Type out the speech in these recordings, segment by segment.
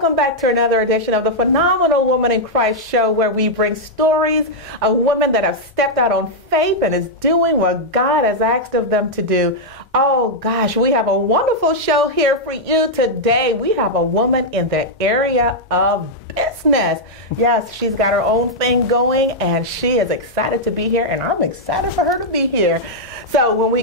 welcome back to another edition of the Phenomenal Woman in Christ show, where we bring stories of women that have stepped out on faith and is doing what God has asked of them to do. Oh gosh, we have a wonderful show here for you today. We have a woman in the area of business. Yes, she's got her own thing going and she is excited to be here, and I'm excited for her to be here. So when we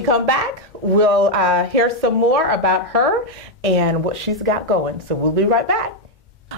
come back, we'll hear some more about her and what she's got going. So we'll be right back.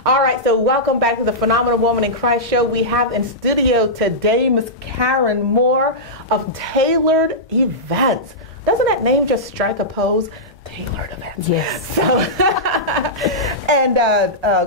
All right, so welcome back to the Phenomenal Woman in Christ show. We have in studio today Miss Karen Moore of Tailored Events. Doesn't that name just strike a pose? Tailored Events. Yes. So, and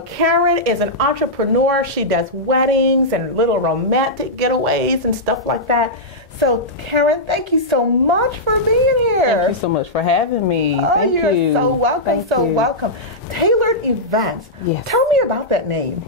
Karen is an entrepreneur. She does weddings and little romantic getaways and stuff like that. So, Karen, thank you so much for being here. Thank you so much for having me. Oh, thank you're you. so welcome. Thank you. Welcome. Tailored Events. Yes. Tell me about that name.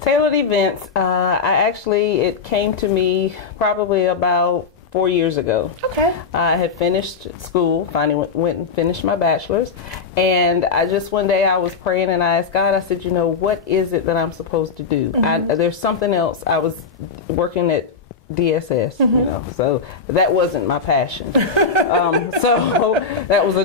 Tailored Events. It came to me probably about 4 years ago. Okay. I had finished school, finally went and finished my bachelor's, and one day I was praying and I asked God, I said, you know, what is it that I'm supposed to do? There's something else. I was working at DSS, you know, so that wasn't my passion. So that was a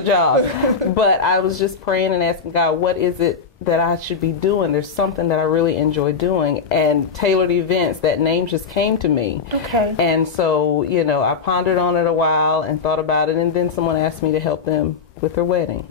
job. But I was just praying and asking God, what is it that I should be doing? There's something that I really enjoy doing. And Tailored Events, that name just came to me. Okay. And so, you know, I pondered on it a while and thought about it, and then someone asked me to help them with their wedding.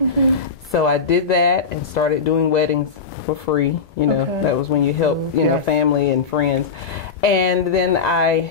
So I did that and started doing weddings for free. You know, that was when you help, you know, family and friends. And then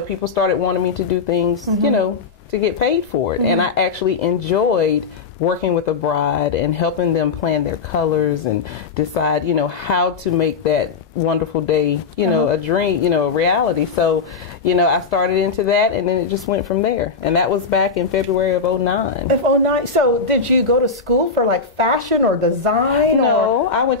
people started wanting me to do things, you know, to get paid for it. And I actually enjoyed working with a bride and helping them plan their colors and decide, you know, how to make that wonderful day, you know, a dream, you know, a reality. So, you know, I started into that, and then it just went from there. And that was back in February of '09. So did you go to school for like fashion or design? No, I went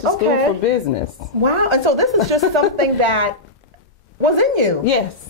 to school for business. Wow. And so this is just something that was in you. Yes.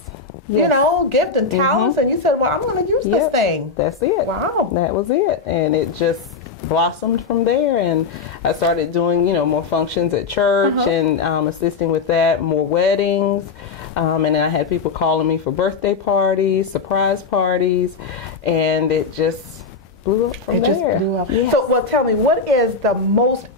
You know, gift and talents, and you said, well, I'm going to use this thing. That's it. Wow. That was it. And it just blossomed from there, and I started doing, you know, more functions at church and assisting with that, more weddings, and then I had people calling me for birthday parties, surprise parties, and it just blew up from there. It just blew up. Yes. So, well, tell me, what is the most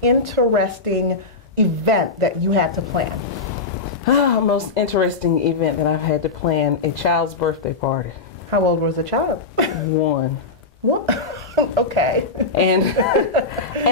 interesting event that you had to plan? Most interesting event that I've had to plan, a child's birthday party. How old was the child? 1. What? Okay. And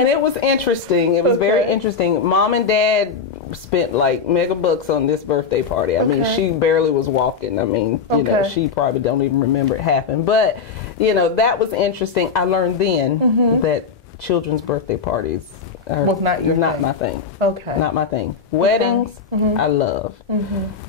it was interesting. It was very interesting. Mom and Dad spent like mega bucks on this birthday party. I mean, she barely was walking. I mean, you know, she probably don't even remember it happened. But, you know, that was interesting. I learned then that children's birthday parties was not my thing. Okay. Not my thing. Weddings, I love.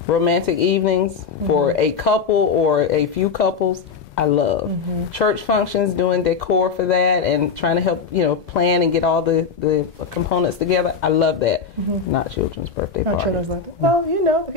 Romantic evenings for a couple or a few couples, I love. Church functions, doing decor for that and trying to help, you know, plan and get all the components together, I love that. Not children's birthday parties. Well, you know,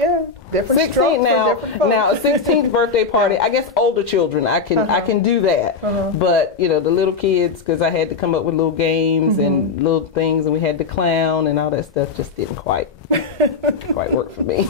different 16 now. Now, a 16th birthday party. I guess older children, I can do that. But you know, the little kids, because I had to come up with little games and little things, and we had to clown and all that stuff. Just didn't quite work for me.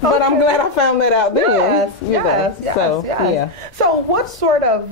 But I'm glad I found that out then. Yes. So what sort of,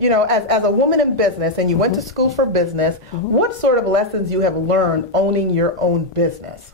you know, as a woman in business, and you went to school for business, what sort of lessons you have learned owning your own business?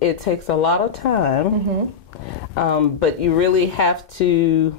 It takes a lot of time, but you really have to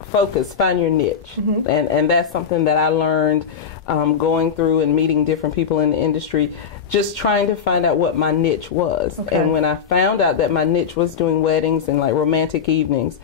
focus, find your niche. And that's something that I learned going through and meeting different people in the industry, just trying to find out what my niche was. And when I found out that my niche was doing weddings and like romantic evenings,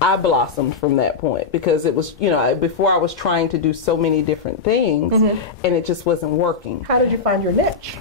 I blossomed from that point, because it was, you know, before I was trying to do so many different things and it just wasn't working. How did you find your niche?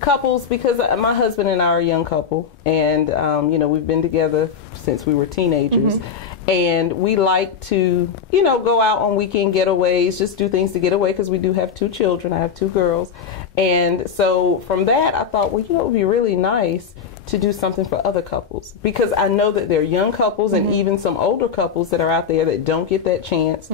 Couples, because my husband and I are a young couple, and you know, we've been together since we were teenagers. And we like to, you know, go out on weekend getaways, just do things to get away, because we do have 2 children. I have 2 girls. And so from that, I thought, well, you know, it would be really nice to do something for other couples, because I know that there are young couples and even some older couples that are out there that don't get that chance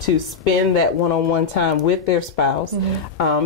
to spend that one-on-one time with their spouse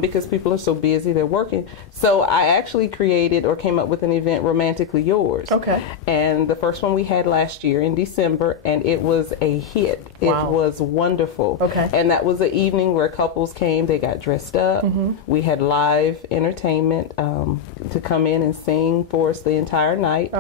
because people are so busy, they're working. So I actually created or came up with an event, Romantically Yours. Okay. And the first one we had last year in December, and it was a hit. Wow. It was wonderful. Okay. And that was an evening where couples came, they got dressed up. We had live entertainment to come in and sing for us the entire night.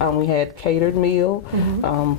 We had catered meal, 4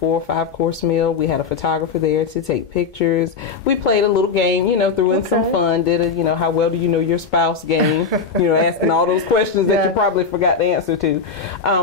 or 5 course meal. We had a photographer there to take pictures. We played a little game, threw in some fun, did a, how well do you know your spouse game, asking all those questions that you probably forgot the answer to.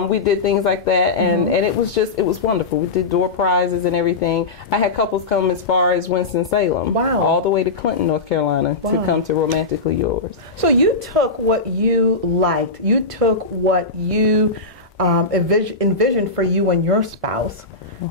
We did things like that, and it was wonderful. We did door prizes and everything. I had couples come as far as Winston-Salem, all the way to Clinton, North Carolina, to come to Romantically Yours. So you took what you liked, you took what you envisioned for you and your spouse,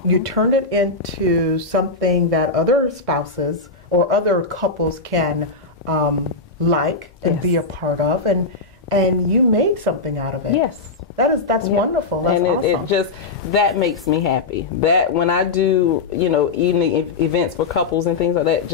you turned it into something that other spouses or other couples can like and be a part of, and you made something out of it. Yes. That's wonderful. That's awesome. That makes me happy. That when I do, evening events for couples and things like that,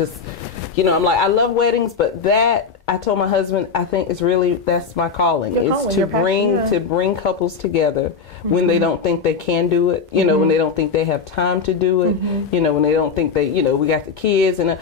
I'm like, I love weddings, but that, I told my husband, I think that's my calling. It's to bring couples together when they don't think they can do it, when they don't think they have time to do it, when they don't think they, we got the kids, and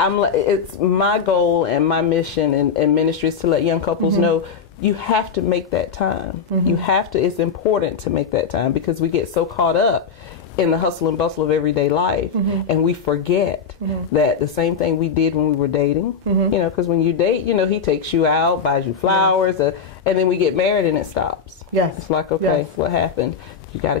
it's my goal and my mission and ministry is to let young couples know you have to make that time. It's important to make that time, because we get so caught up in the hustle and bustle of everyday life, and we forget that the same thing we did when we were dating, because when you date, he takes you out, buys you flowers, and then we get married and it stops. Yes. It's like, okay, what happened? You got to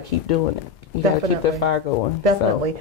keep doing it. You got to keep that fire going. Definitely.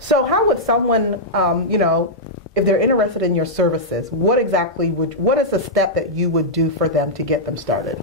So how would someone, if they're interested in your services, what is the step that you would do for them to get them started?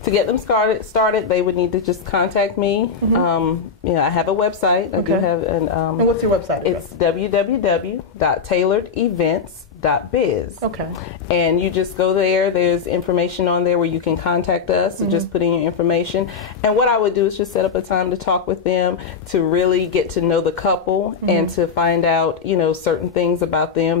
To get them started, they would need to just contact me. I have a website. I do have and what's your website address? It's www.tailoredevents.biz. Okay. And you just go there. There's information on there where you can contact us. So just put in your information. And what I would do is just set up a time to talk with them, to really get to know the couple and to find out, certain things about them,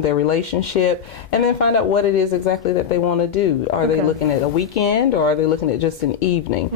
their relationship, and then find out what it is exactly that they want to do. Are they looking at a weekend, or are they looking at just an evening?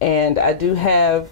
And I do have,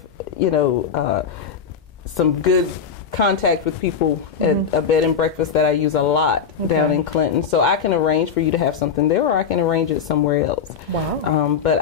some good contact with people at a bed and breakfast that I use a lot down in Clinton, so I can arrange for you to have something there, or I can arrange it somewhere else. Wow. But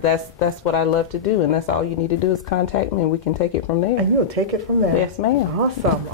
that's what I love to do, and that's all you need to do is contact me, and we can take it from there. And you'll take it from there. Yes, ma'am. Awesome.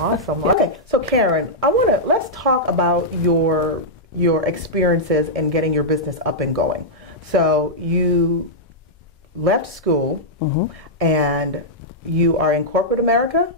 Okay, so Karen, let's talk about your experiences in getting your business up and going. So you left school and you are in corporate America?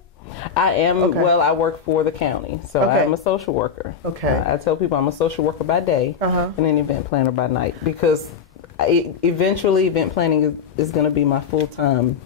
I am. Well, I work for the county, so I'm a social worker. I tell people I'm a social worker by day and an event planner by night, because eventually event planning is going to be my full-time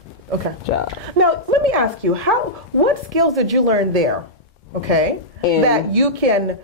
job. Now, let me ask you, what skills did you learn there, that you can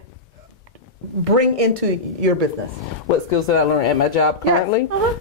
bring into your business? What skills did I learn at my job currently? Yes.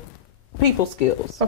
People skills.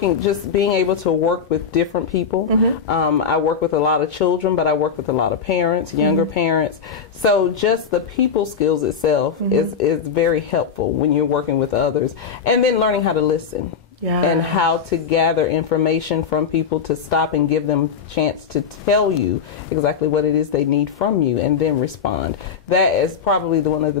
Just being able to work with different people. I work with a lot of children, but I work with a lot of parents, younger parents. So just the people skills itself is very helpful when you're working with others. And then learning how to listen. And how to gather information from people, to stop and give them a chance to tell you exactly what it is they need from you, and then respond. That is probably one of the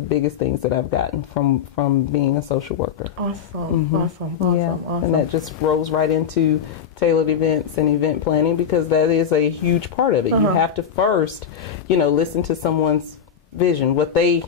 biggest things that I've gotten from being a social worker. Awesome. And that just rolls right into tailored events and event planning, because that is a huge part of it. You have to first, listen to someone's vision, what they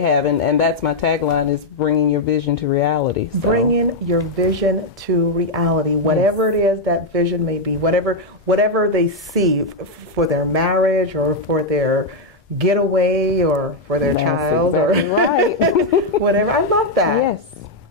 have, and that's my tagline, is bringing your vision to reality. So. Bringing your vision to reality, whatever it is that vision may be, whatever they see for their marriage, or for their getaway, or for their child, exactly or whatever. I love that.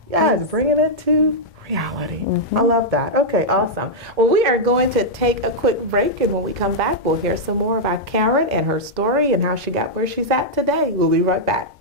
Yes, bringing it to reality. I love that. Okay, awesome. Well, we are going to take a quick break, and when we come back, we'll hear some more about Karen and her story and how she got where she's at today. We'll be right back.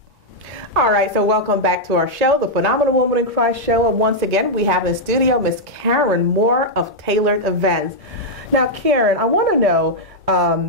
All right, so welcome back to our show, the Phenomenal Woman in Christ show. And once again, we have in studio Miss Karen Moore of Tailored Events. Now, Karen, I want to know,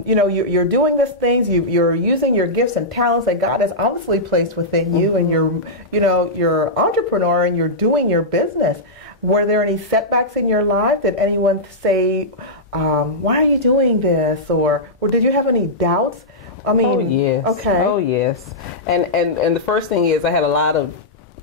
you're doing these things, you're using your gifts and talents that God has obviously placed within you, and you're entrepreneur and you're doing your business. Were there any setbacks in your life? Did anyone say, why are you doing this? Or did you have any doubts? I mean, oh yes. Okay. Oh yes. And the first thing is I had a lot of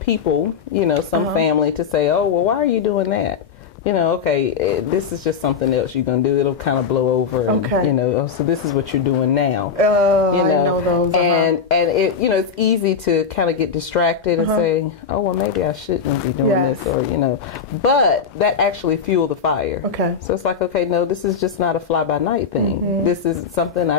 people, some family to say, oh, well, why are you doing that? Okay, this is just something else you're going to do. It'll kind of blow over. And, Okay. So this is what you're doing now. I know those. And it, it's easy to kind of get distracted and say, oh, well, maybe I shouldn't be doing this, or, but that actually fueled the fire. Okay. So it's like, okay, no, this is just not a fly-by-night thing. This is something I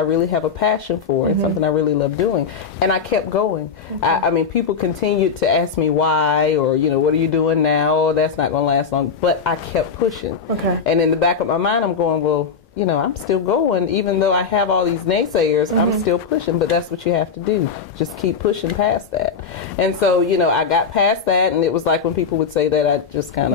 really have a passion for and something I really love doing. And I kept going. I mean, people continued to ask me why, or, what are you doing now? Oh, that's not going to last long. But I kept pushing. Okay. And in the back of my mind, I'm going, well, I'm still going. Even though I have all these naysayers, I'm still pushing. But that's what you have to do. Just keep pushing past that. And so, I got past that, and it was like when people would say that, I just kind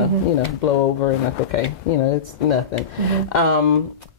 of, blow over and like, okay, it's nothing.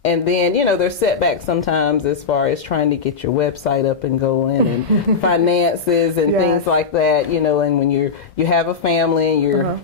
And then, there's setbacks sometimes as far as trying to get your website up and going, and finances and things like that, and when you have a family and your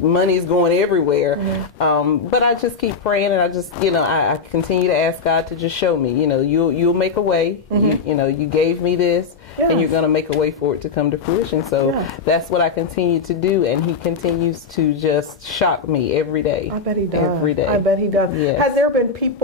money's going everywhere. But I just keep praying, and I just, I continue to ask God to just show me, you'll make a way. You gave me this, and you're going to make a way for it to come to fruition. So that's what I continue to do, and He continues to just shock me every day. I bet He does. Every day. I bet He does. Yes. Has there been people,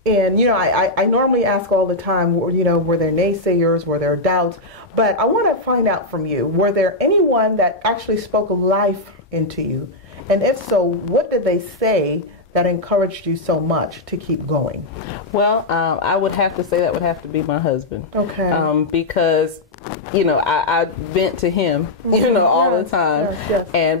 and I normally ask all the time, were there naysayers, were there doubts? But I want to find out from you, were there anyone that actually spoke life into you? And if so, what did they say that encouraged you so much to keep going? Well, I would have to say that would have to be my husband. Okay. Because I vent to him, all the time. Yes.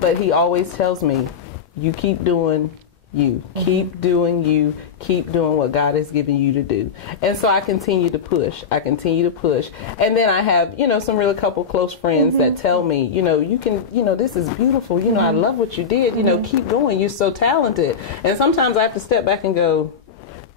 But he always tells me, you keep doing you. Keep doing you. Keep doing what God has given you to do. And so I continue to push. And then I have, some really couple close friends that tell me, you can, this is beautiful. I love what you did. Keep going. You're so talented. And sometimes I have to step back and go,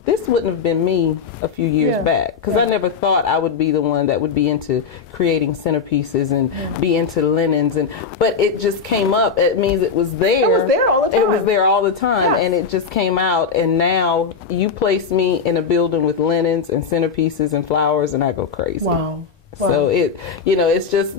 this wouldn't have been me a few years back, because I never thought I would be the one that would be into creating centerpieces and be into linens, but it just came up. It means it was there. It was there all the time. It was there all the time, and it just came out. And now you place me in a building with linens and centerpieces and flowers, and I go crazy. Wow. So it's just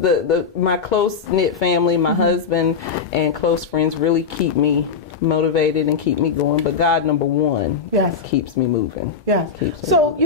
my close knit family, my husband and close friends really keep me motivated and keep me going, but God, number one, keeps me moving. Yes. So,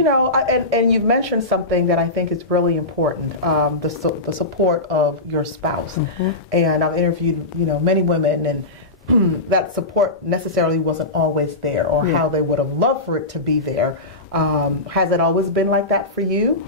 and you've mentioned something that I think is really important, the support of your spouse. And I've interviewed, many women, and that support necessarily wasn't always there, or how they would have loved for it to be there. Has it always been like that for you?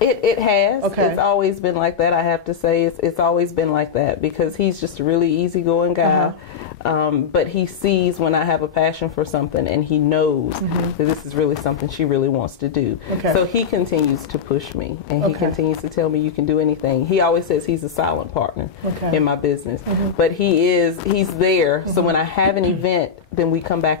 It has. Okay. It's always been like that. I have to say it's always been like that, because he's just a really easygoing guy. But he sees when I have a passion for something, and he knows that this is really something she really wants to do. Okay. So he continues to push me, and he continues to tell me you can do anything. He always says he's a silent partner in my business, but he's there. So when I have an event, then we come back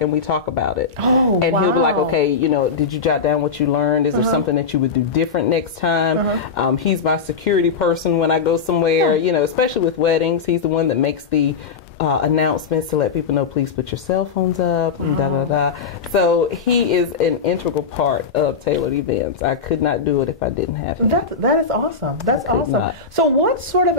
and we talk about it. Oh, and he'll be like, okay, did you jot down what you learned? Is there something that you would do different next time? He's my security person when I go somewhere, especially with weddings. He's the one that makes the announcements to let people know, please put your cell phones up, and da-da-da. So he is an integral part of Tailored Events. I could not do it if I didn't have him. That is awesome. That's awesome. So what sort of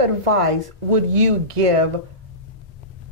advice would you give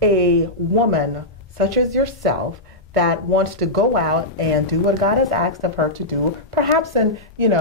a woman such as yourself that wants to go out and do what God has asked of her to do, perhaps in, in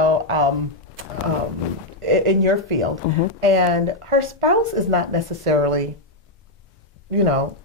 your field, and her spouse is not necessarily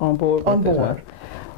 on board.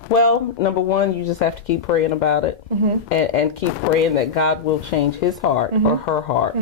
Well, number one, you just have to keep praying about it, and keep praying that God will change his heart or her heart.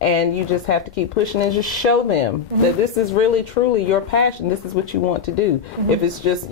And you just have to keep pushing and just show them that this is really, truly your passion. This is what you want to do. If it's just,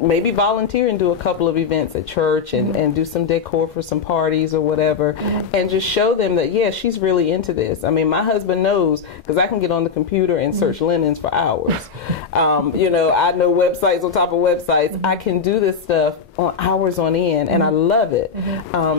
maybe volunteer and do a couple of events at church and do some decor for some parties or whatever, and just show them that, yeah, she's really into this. I mean, my husband knows, because I can get on the computer and search linens for hours. I know websites on top of websites. I can do this stuff on hours on end, and I love it.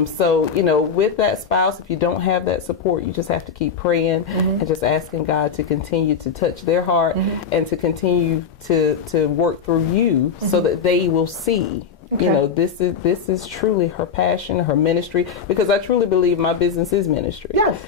So, with that spouse, if you don't have that support, you just have to keep praying and just asking God to continue to touch their heart and to continue to work through you so that they will see. This is truly her passion, her ministry, because I truly believe my business is ministry. Yes.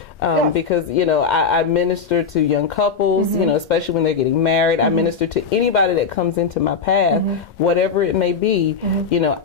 Because, I minister to young couples, especially when they're getting married. I minister to anybody that comes into my path, whatever it may be,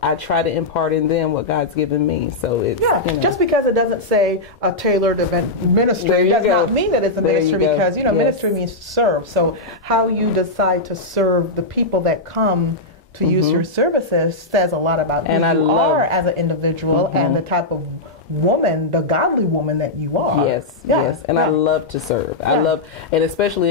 I try to impart in them what God's given me. So it's, just because it doesn't say a tailored event ministry does not mean that it's a ministry, because, ministry means to serve. So how you decide to serve the people that come to use your services says a lot about who you are as an individual and the type of woman, the godly woman that you are. Yes. And I love to serve. I love, and especially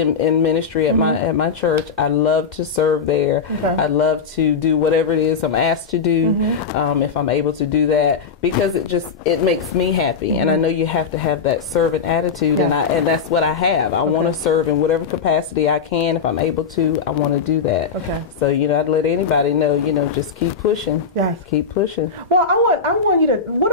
in ministry at my church, I love to serve there. I love to do whatever it is I'm asked to do, if I'm able to do that, because it makes me happy. And I know you have to have that servant attitude, and that's what I have. I want to serve in whatever capacity I can. If I'm able to, I want to do that. So I'd let anybody know, just keep pushing. Keep pushing. Well, I want you to. What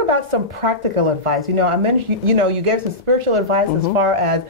about some practical advice? I mentioned, you gave some spiritual advice as far as,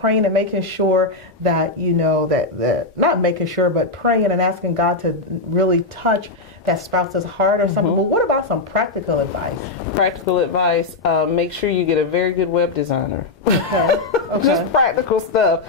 praying and making sure that, that not making sure, but praying and asking God to really touch that spouse's heart or something. But what about some practical advice? Practical advice, make sure you get a very good web designer. Just practical stuff.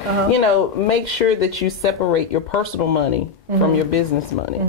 Make sure that you separate your personal money from your business money.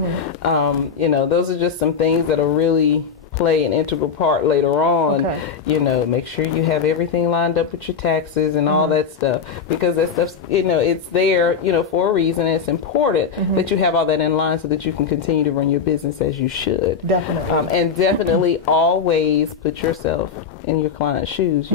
Those are just some things that are really play an integral part later on. Make sure you have everything lined up with your taxes and all that stuff, because that stuff's, it's there, for a reason. And it's important that you have all that in line so that you can continue to run your business as you should. Definitely. And definitely always put yourself in your client's shoes.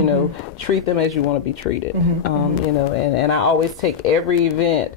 Treat them as you want to be treated. And I always take every event,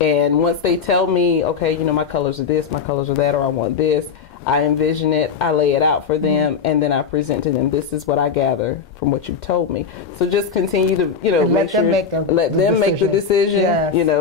and once they tell me, okay, my colors are this, my colors are that, or I want this, I envision it, I lay it out for them, and then I present to them, this is what I gather from what you've told me. So just continue to, make sure, let them make the decision.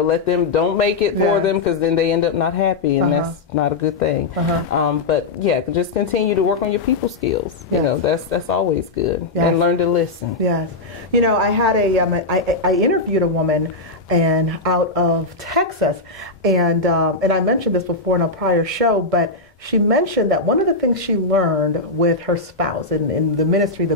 Let them, don't make it for them, because then they end up not happy, and that's not a good thing. But yeah, just continue to work on your people skills. That's always good. And learn to listen. I had I interviewed a woman out of Texas, and I mentioned this before in a prior show, but she mentioned that one of the things she learned with her spouse in the ministry, the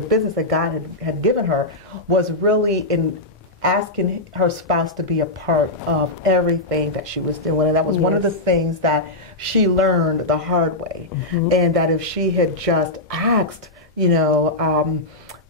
business that God had given her, was really in asking her spouse to be a part of everything that she was doing. And that was one of the things that she learned the hard way. And that if she had just asked, from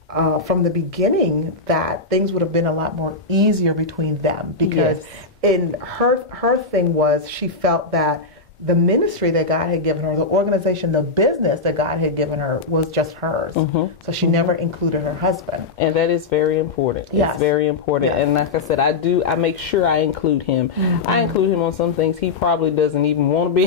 the beginning, that things would have been a lot more easier between them, because in her thing was, she felt that the ministry that God had given her, the organization, the business that God had given her, was just hers. So she never included her husband. And that is very important. It's very important. And like I said, I make sure I include him. I include him on some things he probably doesn't even want to be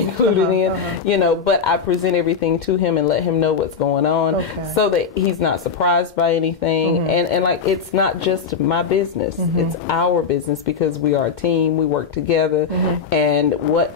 included in, but I present everything to him and let him know what's going on, so that he's not surprised by anything. And like, it's not just my business, it's our business, because we are a team, we work together, and what,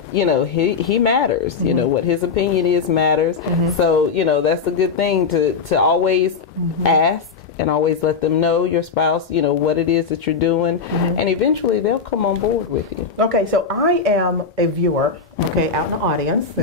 he matters. What his opinion is matters. So, that's a good thing to always ask, and always let them know, your spouse, what it is that you're doing, and eventually they'll come on board with you. Okay, so I am a viewer, out in the audience,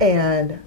and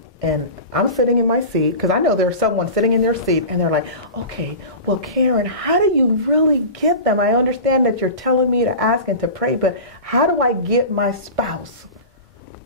I'm sitting in my seat, because I know there's someone sitting in their seat, and they're like, okay, well, Karen, how do you really get them? I understand that you're telling me to ask and to pray, but how do I get my spouse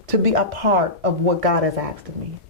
to be a part of what God has asked of me?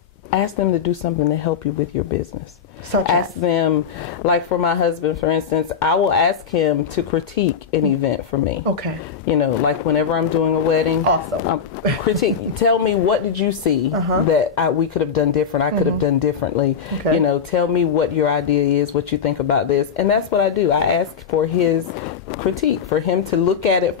Ask them to do something to help you with your business. Ask them, like for my husband, for instance, I will ask him to critique an event for me. Okay. You know, like whenever I'm doing a wedding, awesome. Critique. Tell me, what did you see that we could have done different? I could have done differently. Okay. You know, tell me what your idea is, what you think about this, and that's what I do. I ask for his critique, for him to look at it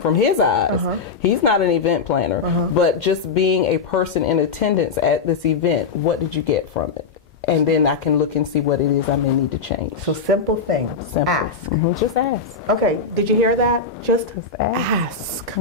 from his eyes. He's not an event planner, but just being a person in attendance at this event, what did you get from it? And then I can look and see what it is I may need to change. So simple things. Simple. Ask. Just ask. Okay. Did you hear that? Just ask.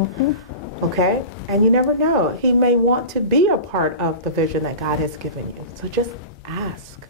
Okay? And you never know. He may want to be a part of the vision that God has given you. So just ask.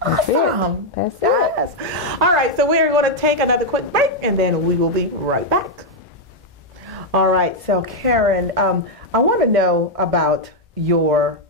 Awesome. That's it. All right. So we are going to take another quick break, and then we will be right back. All right. So Karen, I want to know about you're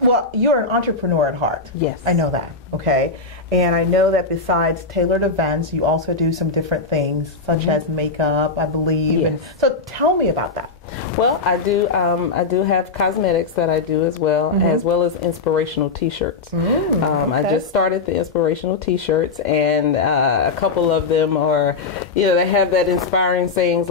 an entrepreneur at heart. Yes. I know that, okay? And I know that besides tailored events, you also do some different things, such as makeup, I believe. Yes. And so tell me about that. Well, I do have cosmetics that I do as well as inspirational T-shirts. I just started the inspirational T-shirts, and a couple of them are, they have that inspiring sayings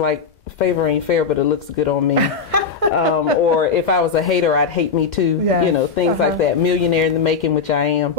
like, "Favor ain't fair, but it looks good on me." Or if I was a hater, I'd hate me too. Yes. Things like that. Millionaire in the making, which I am.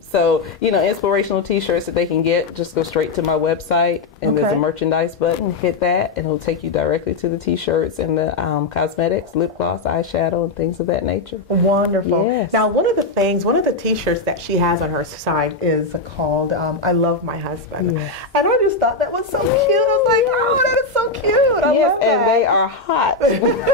So, inspirational T-shirts that they can get, just go straight to my website, and there's a merchandise button. Hit that, and it'll take you directly to the T-shirts and the cosmetics, lip gloss, eyeshadow, and things of that nature. Wonderful. Yes. Now, one of the T-shirts that she has on her site is called "I Love My Husband," and I just thought that was so cute. I was like, "Oh, that is so cute!" I love that. And they are hot.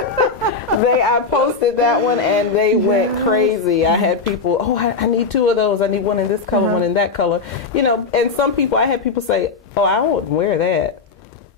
I posted that one, and they went crazy. I had people, I need 2 of those. I need one in this color, one in that color. And some people, I had people say, I wouldn't wear that.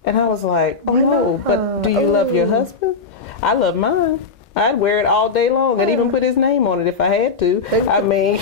And I was like, no, but do you love your husband? I love mine. I'd wear it all day long. I'd even put his name on it if I had to. I mean,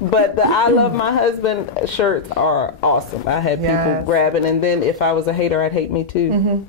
But the "I Love My Husband" shirts are awesome. I had people grabbing, and then if I was a hater, I'd hate me too.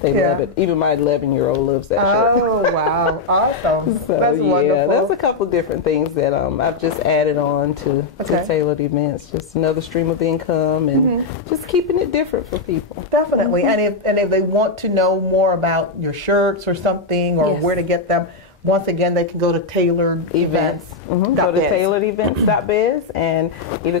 They love it. Even my 11-year-old loves that shirt. Oh, wow. Awesome. So, that's wonderful. There's a couple different things that I've just added on to tailored events. Just another stream of income, and just keeping it different for people. Definitely. And if they want to know more about your shirts or something, or where to get them, once again, they can go to Tailored Events. Go to tailoredevents.biz and either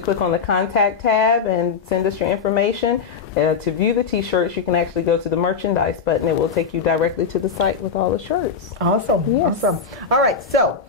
click on the contact tab and send us your information. To view the T-shirts, you can actually go to the merchandise button. It will take you directly to the site with all the shirts. Awesome. Yes. Awesome. All right. So,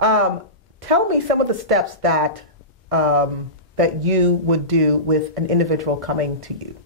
tell me some of the steps that that you would do with an individual coming to you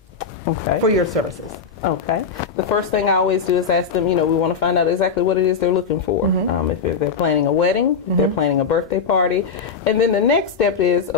for your services. Okay. The first thing I always do is ask them, we want to find out exactly what it is they're looking for. If they're planning a wedding, they're planning a birthday party. And then the next step is,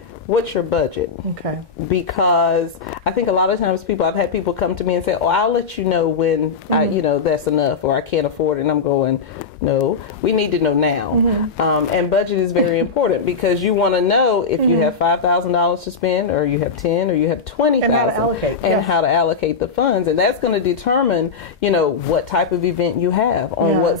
what's your budget? Okay. Because I think a lot of times I've had people come to me and say, I'll let you know when that's enough, or I can't afford it. And I'm going, no, we need to know now. And budget is very important, because you want to know if you have $5,000 to spend, or you have 10, or you have 20,000, and how to allocate, how to allocate the funds. And that's going to determine, what type of event you have, on what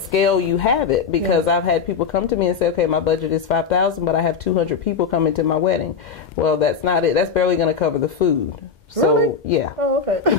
scale you have it. Because I've had people come to me and say, okay, my budget is $5,000, but I have 200 people coming to my wedding. Well, that's not it. That's barely going to cover the food. So, really? Yeah. Oh, okay. A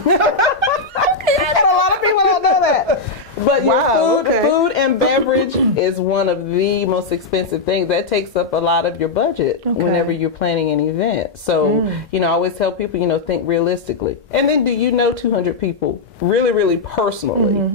lot of people don't know that. But your food and beverage is one of the most expensive things. That takes up a lot of your budget whenever you're planning an event. So, I always tell people, think realistically. And then, do you know 200 people really, really personally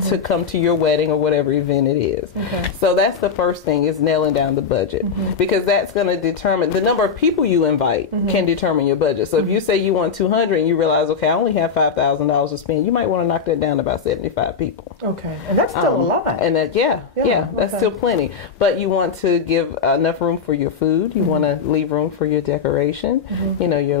to come to your wedding or whatever event it is? So that's the first thing, is nailing down the budget, because that's going to determine the number of people you invite can determine your budget. So if you say you want 200 and you realize, I only have $5,000 to spend, you might want to knock that down to about 75 people. Okay, and that's still a lot. And that, that's still plenty. But you want to give enough room for your food. You want to leave room for your decoration, your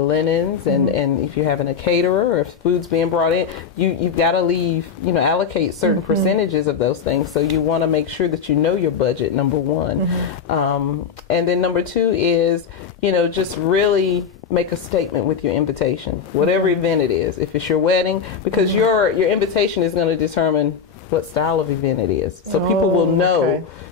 linens, and if you're having a caterer, or if food's being brought in, you've got to leave, allocate certain percentages of those things. So you want to make sure that you know your budget, number one. And then number two is, just really make a statement with your invitation, whatever event it is. If it's your wedding, because your invitation is going to determine what style of event it is. So people will know, okay.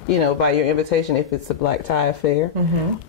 you know, by your invitation if it's a black tie affair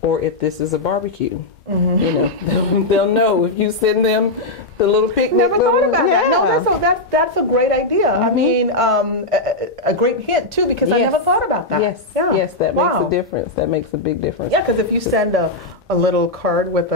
or if this is a barbecue. You know, they'll know if you send them the little picnic. Never thought about yeah. that. No, that's a great idea. I mean, a great hint too, because I never thought about that. Yes, yes, that makes a difference. That makes a big difference. Yeah, because if you send a little card with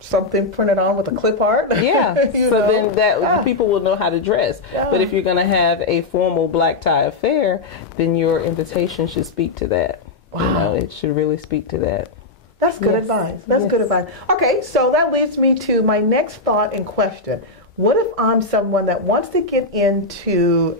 something printed on with a clip art. Yeah. So then that people will know how to dress. Yeah. But if you're going to have a formal black tie affair, then your invitation should speak to that. Wow. You know, it should really speak to that. That's good advice. That's good advice. Okay, so that leads me to my next thought and question. What if I'm someone that wants to get into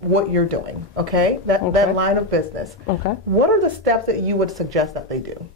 what you're doing, okay? That line of business. Okay. What are the steps that you would suggest that they do?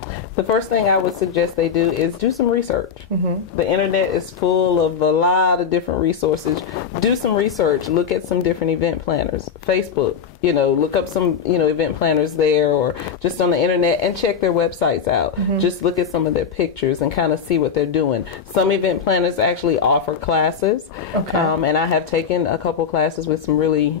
The first thing I would suggest they do is do some research. The internet is full of a lot of different resources. Do some research. Look at some different event planners. Facebook, you know, look up some, you know, event planners there or just on the internet and check their websites out. Just look at some of their pictures and kind of see what they're doing. Some event planners actually offer classes. And I have taken a couple classes with some really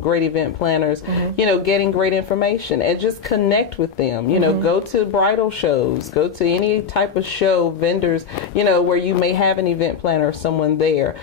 great event planners, you know, getting great information and just connect with them. You know, go to bridal shows, go to any type of show, vendors, you know, where you may have an event planner or someone there.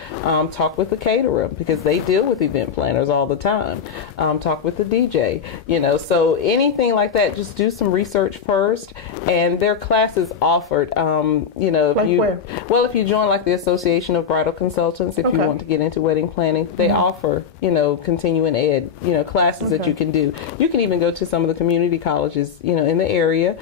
Talk with the caterer because they deal with event planners all the time. Talk with the DJ, you know, so anything like that, just do some research first. And their classes offered, you know, if you join like the Association of Bridal Consultants, if you want to get into wedding planning, they offer, you know, continuing ed, you know, classes that you can do. You can even go to some of the community colleges, you know, in the area.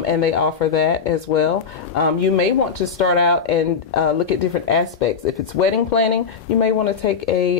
And they offer that as well. You may want to start out and look at different aspects. If it's wedding planning, you may want to take a,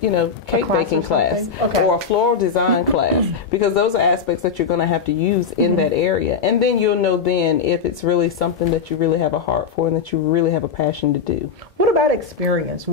you know, cake baking class or a floral design class because those are aspects that you're going to have to use in that area. And then you'll know then if it's really something that you really have a heart for and that you really have a passion to do. What about experience?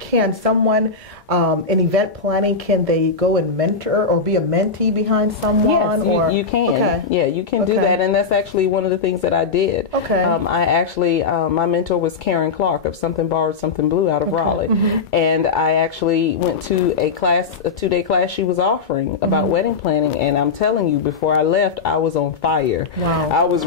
Can someone in event planning, can they go and mentor or be a mentee behind someone? Yes, you can. Yeah, you can do that, and that's actually one of the things that I did. I actually, my mentor was Karen Clark of Something Borrowed, Something Blue out of Raleigh, and I actually went to a class, a 2-day class she was offering about wedding planning, and I'm telling you, before I left, I was on fire. Wow. I was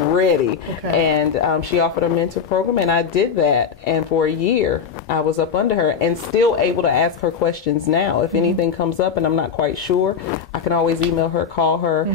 ready, and she offered a mentor program, and I did that, and for a year, I was up under her, and still able to ask her questions now. If anything comes up and I'm not quite sure, I can always email her, call her.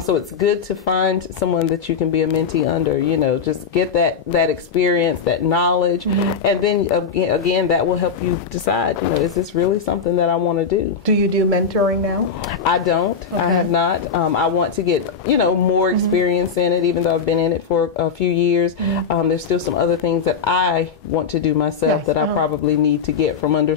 So it's good to find someone that you can be a mentee under, you know, just get that experience, that knowledge, and then again, that will help you decide, you know, is this really something that I want to do? Do you do mentoring now? I don't. I have not. I want to get, you know, more experience in it, even though I've been in it for a few years. There's still some other things that I want to do myself that I probably need to get from under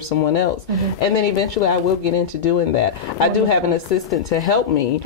someone else. And then eventually I will get into doing that. I do have an assistant to help me.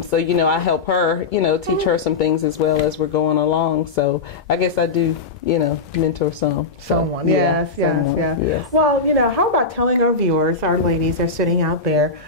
So, you know, I help her, you know, teach her some things as well as we're going along. So I guess I do, you know, mentor someone. Yes. Well, you know, how about telling our viewers, our ladies that are sitting out there,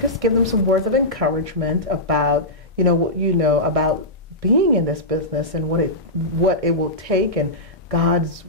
just give them some words of encouragement about, about being in this business and what it will take and God's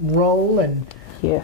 role and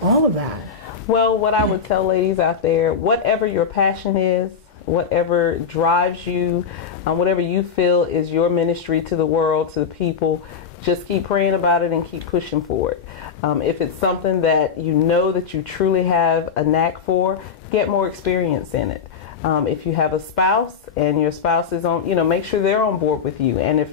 all of that. Well, what I would tell ladies out there, whatever your passion is, whatever drives you, whatever you feel is your ministry to the world, to the people, just keep praying about it and keep pushing for it. If it's something that you know that you truly have a knack for, get more experience in it. If you have a spouse and your spouse is on, make sure they're on board with you. And if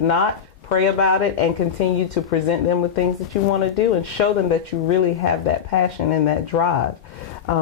not, pray about it and continue to present them with things that you want to do and show them that you really have that passion and that drive,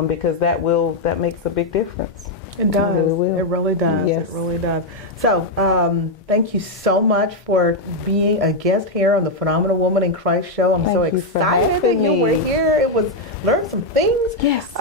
because that makes a big difference. It does. It really does. Yes. It really does. So, thank you so much for being a guest here on the Phenomenal Woman in Christ show. I'm so excited that you were here. It was learn some things. Yes.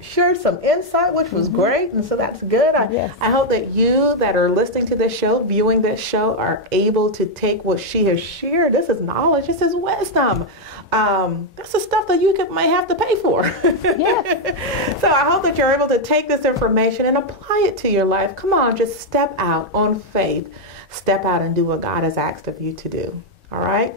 Shared some insight, which was great, and so that's good. I hope that you that are listening to this show, viewing this show, are able to take what she has shared. This is knowledge. This is wisdom. That's the stuff that you might have to pay for. Yes. So I hope that you're able to take this information and apply it to your life. Come on, just step out on faith. Step out and do what God has asked of you to do. All right.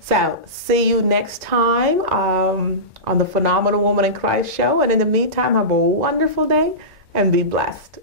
So see you next time on the Phenomenal Woman in Christ show. And in the meantime, have a wonderful day and be blessed.